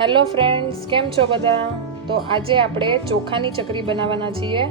Hello friends, કેમ છો બધા? તો આજે આપણે ચોખાની ચકરી બનાવવાના છીએ.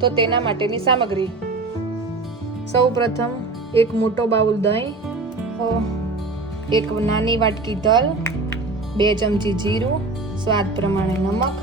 તો તેના માટેની સામગ્રી: સૌપ્રથમ એક મોટો બાઉલ દહીં, એક નાની વાટકી તલ, 2 ચમચી જીરું, સ્વાદ પ્રમાણે નમક,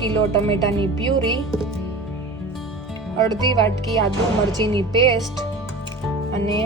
કિલો ટમેટાની પ્યુરી, અડધી વાટકી આદુ મરચીની પેસ્ટ અને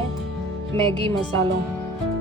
મેગી મસાલો.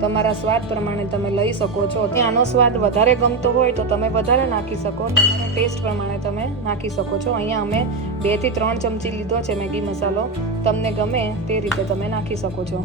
તમારા સ્વાદ પ્રમાણે તમે લઈ શકો છો. આનો સ્વાદ વધારે ગમતો હોય તો તમે વધારે નાખી શકો, તમારા ટેસ્ટ પ્રમાણે તમે નાખી શકો છો. અહીંયા અમે 2 થી 3 ચમચી લીધો છે મેગી મસાલો. તમને ગમે તે રીતે તમે નાખી શકો છો.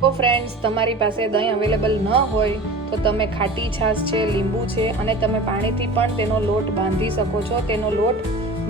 તો ફ્રેન્ડ્સ, તમારી પાસે દહીં અવેલેબલ ન હોય તો તમે ખાટી છાશ છે, લીંબુ છે અને તમે પાણીથી પણ તેનો લોટ બાંધી શકો છો. તેનો લોટ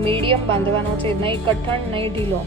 મીડિયમ બાંધવાનો છે, નહીં કઠણ નહીં ઢીલો.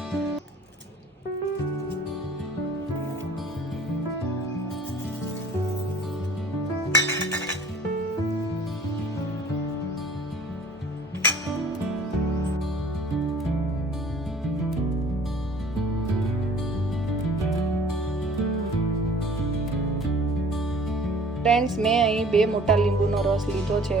ફ્રેન્ડ્સ, મેં અહીં 2 મોટા લીંબુનો રસ લીધો છે.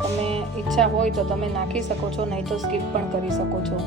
તમે ઈચ્છા હોય તો તમે નાખી શકો છો, નહીં તો સ્કીપ પણ કરી શકો છો.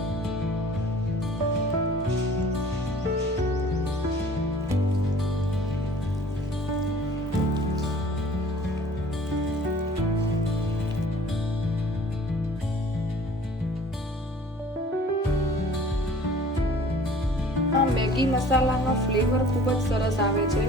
મેગી મસાલાનો ફ્લેવર ખૂબ જ સરસ આવે છે,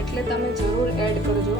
એટલે તમે જરૂર એડ કરજો.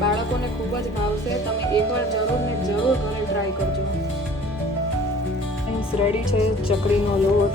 બાળકોને ખૂબ જ ભાવશે. તમે એકવાર જરૂર ઘરે ટ્રાય કરજો. રેડી છે ચકરીનો લોટ,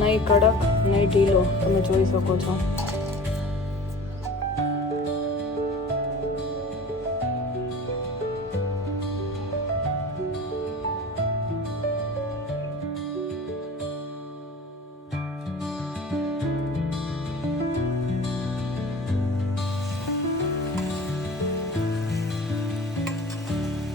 નહીં કડક નહીં ઢીલો, તમે જોઈ શકો છો.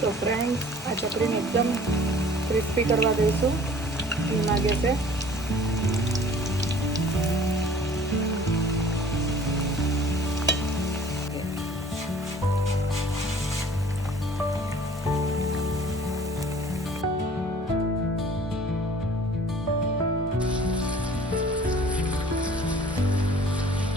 તો ફ્રેન્ડ, આ ચકરીને એકદમ ક્રિસ્પી કરવા દઈશું ધીમા ગેસે.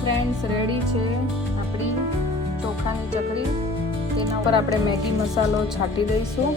ફ્રેન્ડ્સ, રેડી છે આપણી ચોખાની ચકરી. તેના ઉપર આપણે મેગી મસાલો છાંટી દઈશું.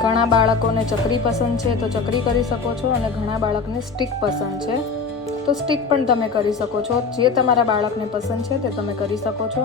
ઘણા બાળકોને ચકરી પસંદ છે તો ચકરી કરી શકો છો, અને ઘણા બાળકને સ્ટીક પસંદ છે તો સ્ટીક પણ તમે કરી શકો છો. જે તમારા બાળકને પસંદ છે તે તમે કરી શકો છો.